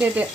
देते।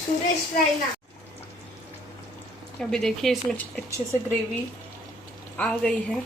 सुरेश रायना। अभी देखिए इसमें अच्छे से ग्रेवी आ गई है।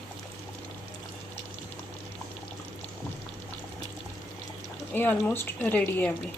ये ऑलमोस्ट रेडी है अभी।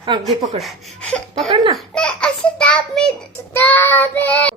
हाँ ये पकड़, पकड़ ना, असं दाब आहे।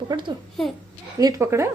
पकड तू नीट पकड हा.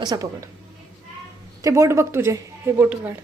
असा पकड. ते बोट बघ तुझे, हे बोट काढ.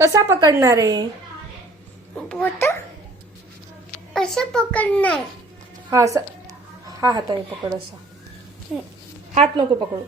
कसा पकडणार आहे? बोट असं पकडणार. हा असा, हा हाताने पकड असा. हात नको पकडू,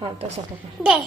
हा तसा पकड. दे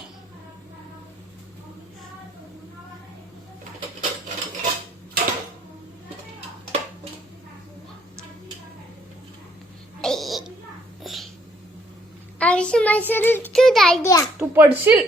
आयुष्य मसाल्याची डाळ द्या. तू पडशील,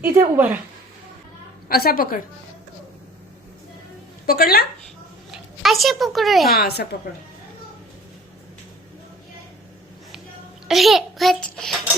इथे उभा राहा. असा पकड. पकडला? असे पकडूया. हा असा पकड.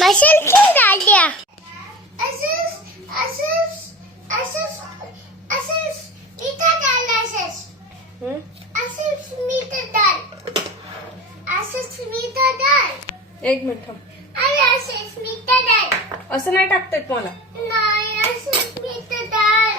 मसाल्याची डाळ द्या. असंच असंच असंच असंच मीठा डाळ. असंच असंच मीठा डाळ. असंच मीठा डाळ. एक मिनिट थांब. अरे असंच मीठा डाळ. असं नाही टाकता येत मला. नाही असंच मीठा डाळ.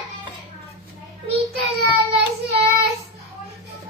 मीठा डाळ असंच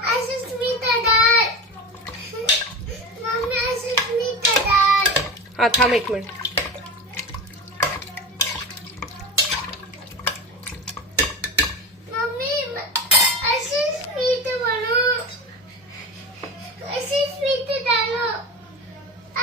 असंच मीठा डाळ. मम्मी असंच मीठा डाळ. हा थांब एक मिनिट. मम्मी असंच मीठ बनव. असंच मीठ डाळ.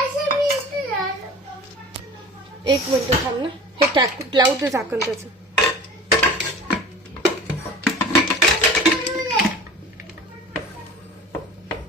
असं मीठ डाळ. एक मिनिट थांब ना. हे टाक, लावू दे झाकण त्याचं.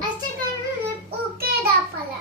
असं करून ओके दाखवला.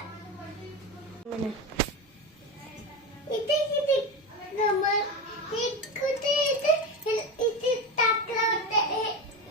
इथे किती गमल. हे कुठे इथे टाकलं होतं.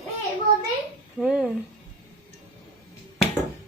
हे बॉबन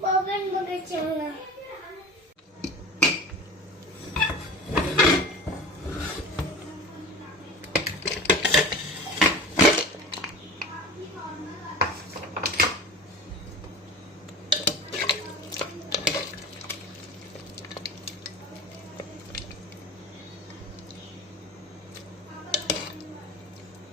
बॉबन बघायचे मला.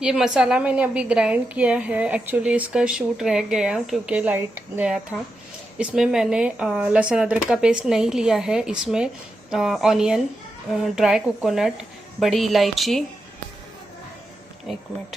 ये मसाला मैंने अभी ग्राइंड किया है। एक्चुअली इसका शूट रह गया क्योंकि लाइट गया था। इसमें मैंने लहसुन अदरक का पेस्ट नहीं लिया है। इसमें ऑनियन, ड्राई कोकोनट, बड़ी इलायची, एक मिनट,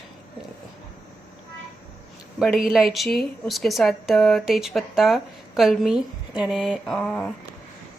बड़ी इलायची, उसके साथ तेज पत्ता, कलमी यानी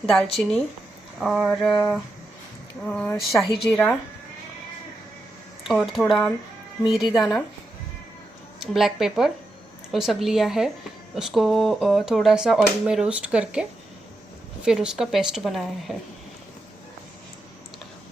दालचीनी और शाही जीरा और थोड़ा मिरी दाना, ब्लैक पेपर, वो सब लिया है। उसको थोड़ा सा ऑयल में रोस्ट करके फिर उसका पेस्ट बनाया है।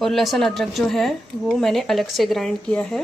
और लहसुन अदरक जो है वो मैंने अलग से ग्राइंड किया है।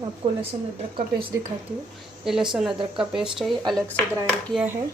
आपको लहसुन अदरक का पेस्ट दिखाती हूँ। ये लहसुन अदरक का पेस्ट है, ये अलग से ग्राइंड किया है।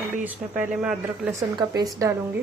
अभी इसमें पहले मैं अदरक लहसुन का पेस्ट डालूंगी।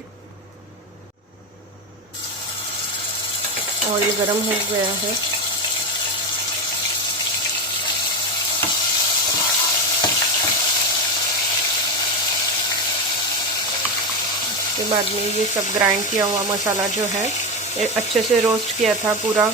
ऑयल गरम हो गया है। उसके बाद में ये सब ग्राइंड किया हुआ मसाला जो है ये अच्छे से रोस्ट किया था, पूरा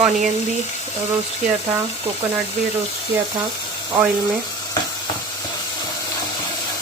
ऑनियन भी रोस्ट किया था, कोकोनट भी रोस्ट किया था ऑयल में,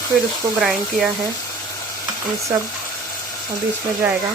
फिर उसको ग्राइंड किया है। ये सब अभी इसमें जाएगा।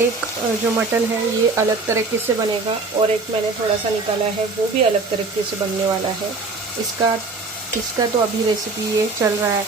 एक जो मटन है ये अलग तरीके से बनेगा और एक मैंने थोड़ा सा निकाला है वो भी अलग तरीके से बनने वाला है। इसका तो अभी रेसिपी ये चल रहा है,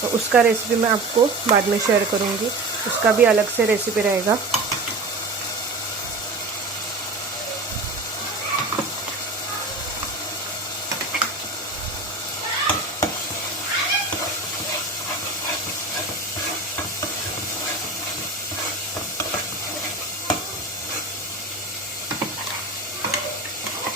तो उसका रेसिपी मैं आपको बाद में शेयर करूँगी, उसका भी अलग से रेसिपी रहेगा।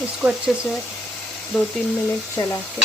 इसको अच्छे से 2-3 मिनट चला के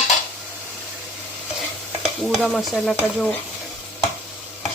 पूरा मसाला का जो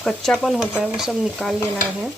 कच्चापन होता है वो सब निकाल लेना है।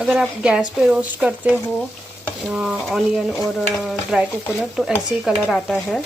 अगर आप गैस पे रोस्ट करते हो ऑनियन और ड्राई कोकोनट तो ऐसे ही कलर आता है।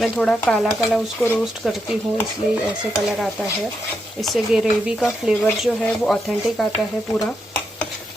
मैं थोड़ा काला काला उसको रोस्ट करती हूँ इसलिए ऐसे कलर आता है। इससे ग्रेवी का फ्लेवर जो है वो ऑथेंटिक आता है पूरा।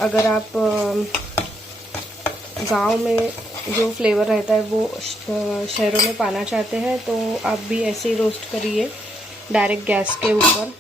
अगर आप गांव में जो फ्लेवर रहता है वो शहरों में पाना चाहते हैं तो आप भी ऐसे ही रोस्ट करिए डायरेक्ट गैस के ऊपर।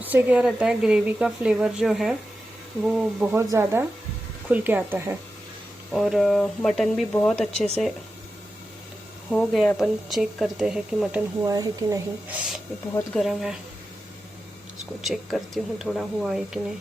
उससे क्या रहता है, ग्रेवी का फ्लेवर जो है वो बहुत ज़्यादा खुल के आता है और मटन भी बहुत अच्छे से हो गया। अपन चेक करते हैं कि मटन हुआ है कि नहीं। ये बहुत गर्म है, इसको चेक करती हूँ थोड़ा हुआ है कि नहीं।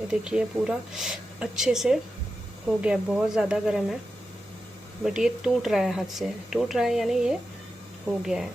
ये देखिए पूरा अच्छे से हो गया, बहुत ज़्यादा गर्म है बट ये टूट रहा है, हाथ से टूट रहा है यानी ये हो गया है।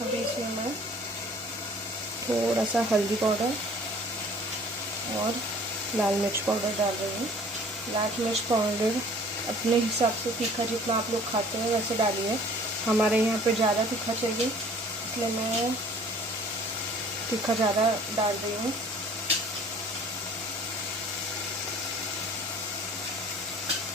अभी इसमें मैं थोड़ा सा हल्दी पाउडर और लाल मिर्च पाउडर डाल रही हूँ। लाल मिर्च पाउडर अपने हिसाब से तीखा जितना आप लोग खाते हैं वैसे डालिए। हमारे यहाँ पे ज़्यादा तीखा चाहिए इसलिए मैं तीखा ज़्यादा डाल रही हूँ।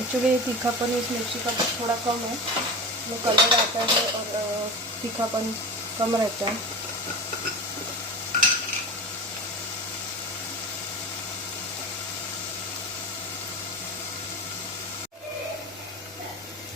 एक्चुअली तीखापन इस मिर्ची का थोड़ा कम है, वो कलर आता है और तीखापन कम रहता है।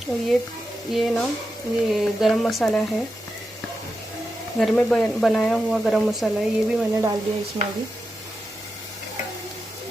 और ये गरम मसाला है, घर में बनाया हुआ गरम मसाला है, ये भी मैंने डाल दिया इसमें भी।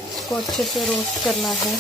इसको अच्छे से रोस्ट करना है,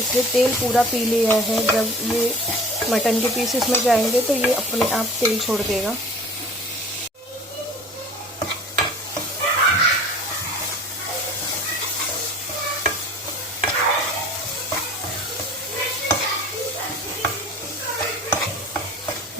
इसलिए तेल पूरा पी लिया है। जब ये मटन के पीस इसमें जाएंगे तो ये अपने आप तेल छोड़ देगा।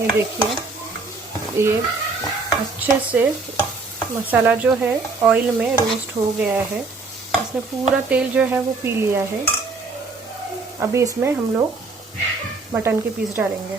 ये देखिए ये अच्छे से मसाला जो है ऑयल में रोस्ट हो गया है, इसने पूरा तेल जो है वो पी लिया है। अभी इसमें हम लोग मटन के पीस डालेंगे।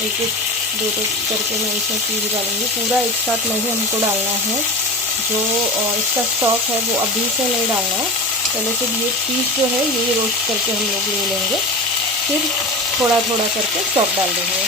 एक एक दो करके मैं इसमें पीस डालूंगी, पूरा एक साथ नहीं हमको डालना है। जो इसका स्टॉक है वो अभी से नहीं डालना है, पहले से ये पीस जो है ये रोस्ट करके हम लोग ले लेंगे, फिर थोड़ा थोड़ा करके स्टॉक डाल देंगे।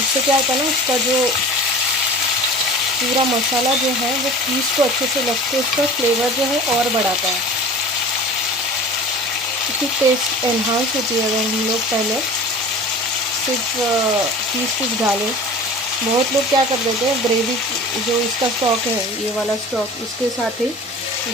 इससे क्या होता है ना, उसका जो पूरा मसाला जो है वो पीस को अच्छे से लग के उसका फ्लेवर जो है और बढ़ाता है, इसकी टेस्ट एनहांस होती है। अगर हम लोग पहले सिर्फ पीस डालें, बहुत लोग क्या कर देते हैं ग्रेवी जो इसका स्टॉक है ये वाला स्टॉक इसके साथ ही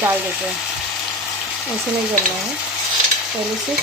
डाल देते हैं, ऐसे नहीं करना है। पहले से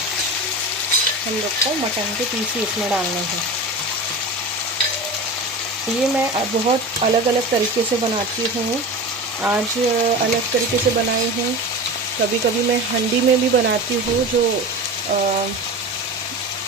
हम लोग को मटन के पीस ही इसमें डालने हैं। ये मैं बहुत अलग अलग तरीके से बनाती हूँ, आज अलग तरीके से बनाई हूँ। कभी कभी मैं हंडी में भी बनाती हूँ, जो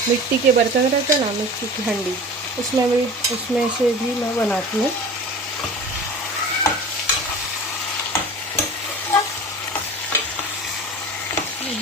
मिट्टी के बर्तन रहते हैं ना, मिट्टी की हंडी, उसमें से भी मैं बनाती हूँ।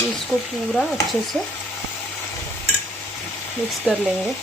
इसको पूरा अच्छे से मिक्स कर लेंगे।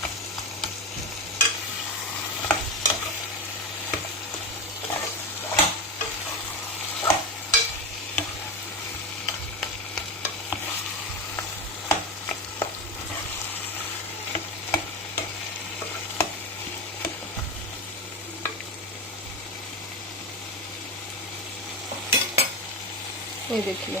ये देखिए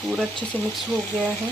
पूरा अच्छे से मिक्स हो गया है।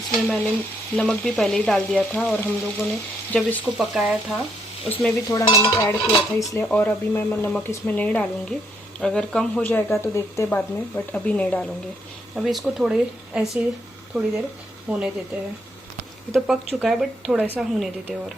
इसमें मैंने नमक भी पहले ही डाल दिया था, और हम लोगों ने जब इसको पकाया था उसमें भी थोड़ा नमक ऐड किया था, इसलिए। और अभी मैं नमक इसमें नहीं डालूँगी, अगर कम हो जाएगा तो देखते बाद में, बट अभी नहीं डालूँगी। अभी इसको थोड़े ऐसे थोड़ी देर होने देते हैं। ये तो पक चुका है, बट थोड़ा सा होने देते हैं और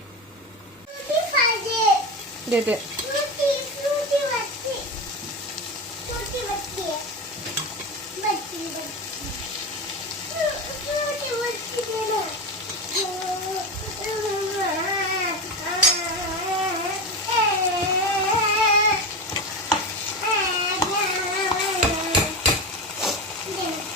देते।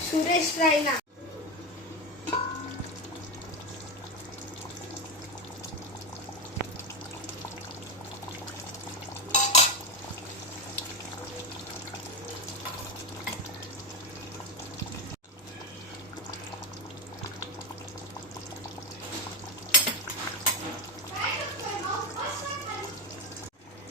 सुरेश रायना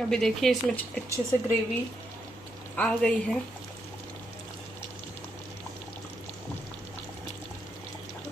अभी देखिए इसमें अच्छे से ग्रेवी आ गई है।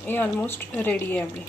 ये ऑलमोस्ट रेडी है अभी।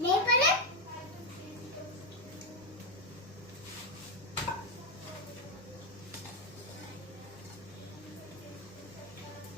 नहीं पड़े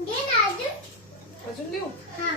दे ना अजून देऊ? हाँ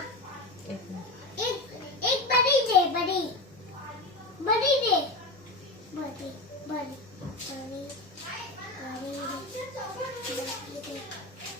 एक बड़ी दे बड़ी बड़ी दे बड़ी बड़ी बड़ी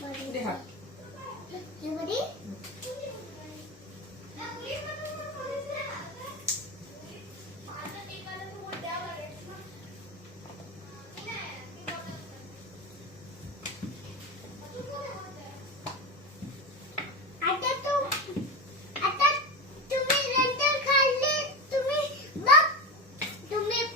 बड़ी दे हाँ। ये बड़ी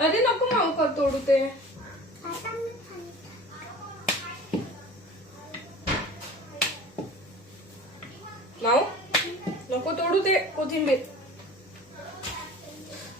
अरे नको माऊ का तोडू ते। माऊ नको तोडू ते कोथिंबीर।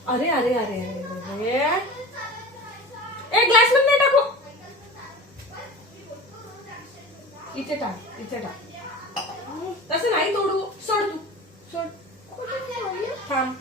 अरे अरे अरे अरे अरे एक ग्लास मध्ये टाकू। इथे टाक इथे टाक। तसं नाही तोडू, सोड तू सोड। थांब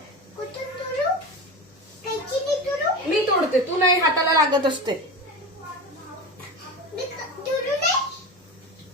मी तोडते, तू नाही, हाताला लागत असते।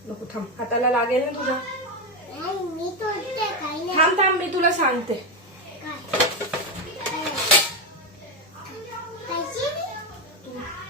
नको थांब, हाताला लागेल ना तुझ्या। थांब थांब मी तुला सांगते।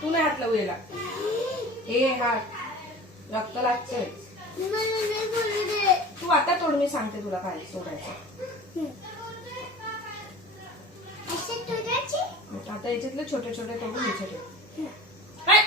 तू नाही हात तवेला. ए हात रक्त लागतंय. मला नाही बोलू दे. तू आता तोड, मी सांगते तुला काय सोडायचं. असे तुझ्याची आता याच्यातले छोटे छोटे तोडून ह्याच्यात ठेव. काय?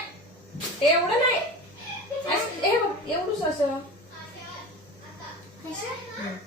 एवढं नाही. हे बघ, एवढंच असं. असं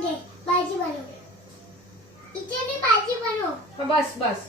घे भाजी बनव. इथे मी भाजी बनव. हा, बस बस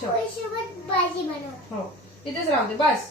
ठेव. सोबत भाजी बनव. हो तिथेच राहू दे बस.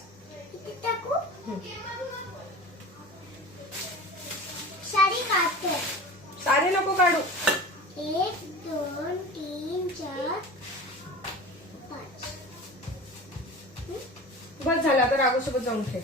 इथे टाकू. हं. साडी काढते. सारे नको काढू. 1 2 3 4 5. बस झालं. आता राघवसोबत जाऊन खेळ.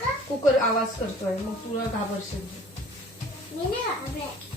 का? कुकर आवाज करतोय, मग तुला घाबरशील. मी नाही घाबरत.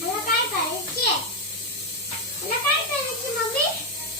मला काय करायचे? मला काय करायचे मम्मी?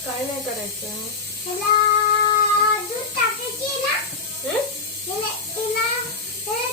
काय नाही करायचं. मला दूध टाकायचे ना? हं? त्याला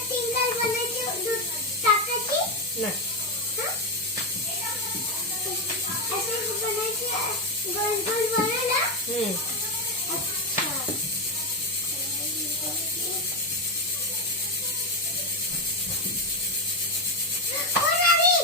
टिंगल बनायचे. दूध टाकायची. नाही. हं? असं बनायचे. गोल गोल बनवलं. हं. अच्छा. ओ नानी.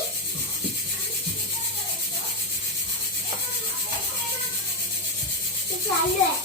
ते चालू आहे.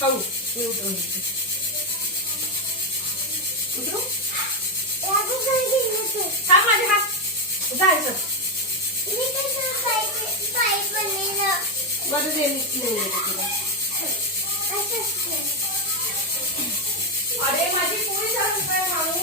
खाऊ मी उतरून घेते. उतरू लागू काही नव्हतं. थांब, माझे हात जायचं. मी कसं पाय बनलेलं. बरं दे, मी नेऊन देते तुला. असंच अरे माझी पोळी चालू काय माणू.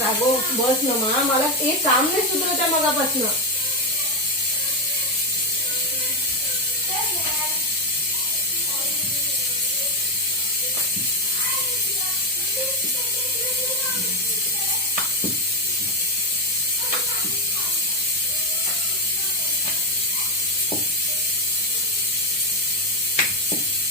राघव बस ना मा, मला एक काम नाही सुधरत आहे मगापासनं.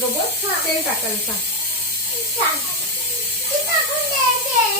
रोबोट तेल टाकायला सांग.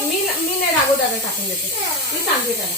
मी नाही राघव दादा टाकून देते. मी सांगते त्याला.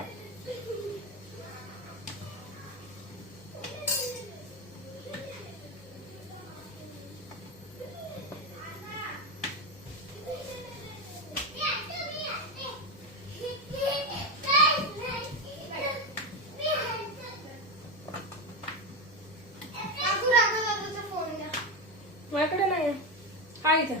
काय इथं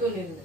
तू नेऊन दे.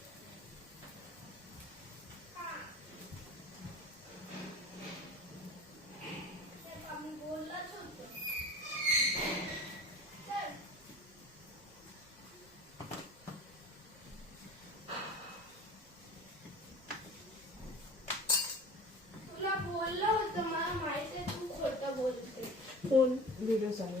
फोन व्हिडिओ चालू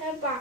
हे पा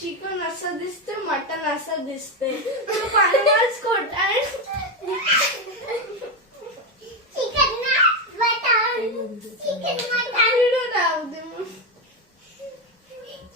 चिकन असं दिसते मटन असं दिसते तू पाण्यावरच खोट आहे चिकन मटन व्हिडिओ लावू दे मग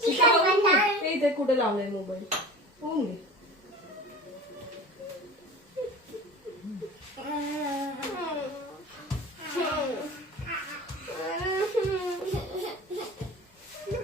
चिकन मटन ते इथे कुठे लावलंय मोबाईल होऊन घे.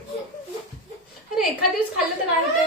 अरे एखाद दिवस खाल्लं तर काय होतंय?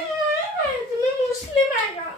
तुम्ही मुस्लिम आहे का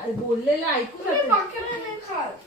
अरे बोललेलं ऐकू तुम्ही जाते. बकरा नाही खात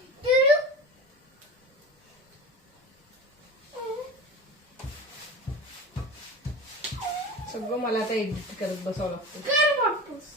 सगळं मला आता एडिट करत बसावं लागतं. कर बघतोस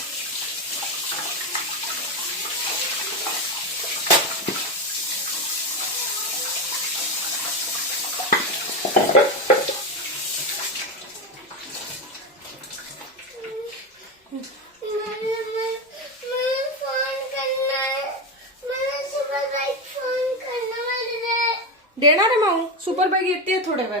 देणार आहे माऊ. सुपर बाईक येते थोड्या वेळ.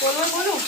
फोनवर बोलू.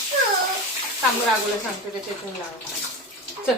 सांगू रागोला सांगते त्याच्या इथून लाव. चल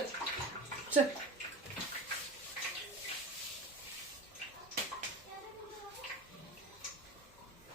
चल.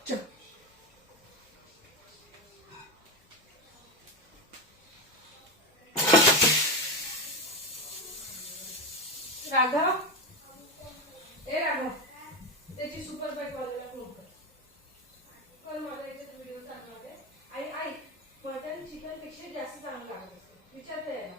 चल. राघव, ए राघव, त्याची सुपर बाईक वाल्याला फोन कर. पण मला याच्यात व्हिडिओ चांगला आहे. आणि ऐक, मटन चिकन पेक्षा जास्त चांगलं लागत असते. विचारते याला.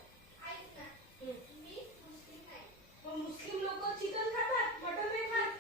मग मुस्लिम लोक चिकन खातात, मटन नाही खात.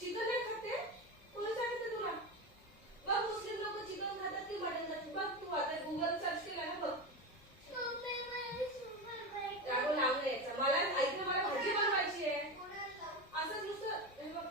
चिकन नाही खाते. कोण सांगितलं तुला? बघ, मुस्लिम लोक चिकन खातात की मटन खातात. बघ, तू आता गुगल सर्च केला ना, बघ. राघव लावून यायचं. मला ऐक ना, मला भाजी बनवायची आहे. असंच नुसतं हे बघ.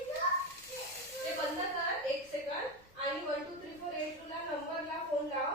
ते बंद कर 1 सेकंड आणि 1 2 3 4 8 ला नंबरला फोन लाव.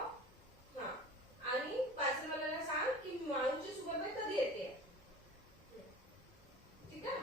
हा, आणि पार्सलवाल्याला सांग की माळूची सुपरबाई कधी येते. ठीक आहे.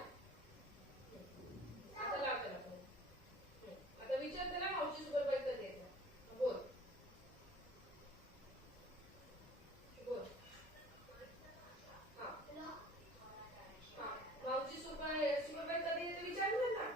आता लाव त्याला फोन. आता विचार त्याला माळूची सुपरबाई कधी येते. बोल बोल. हा हा, माळूची सुपरबाई कधी येते विचार ना.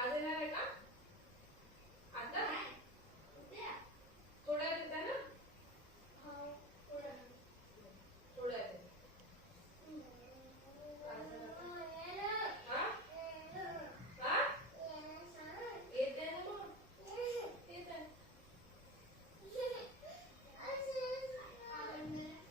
आज येणार आहे का? आता थोड्या वेळ येते ना. थोड्या वेळ. हा हा येते ना. मग येत आहे.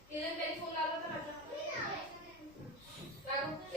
तिने त्यांनी फोन लावला तर माझा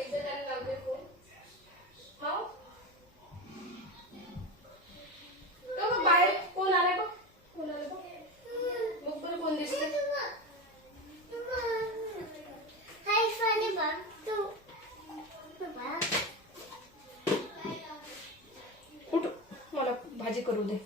एकदा त्याला लावते फोन. माऊ, तो बाहेर कोण आलाय बघ. कोण आलं बघ. बघ बरं कोण दिसते. उठ, मला भाजी करू दे.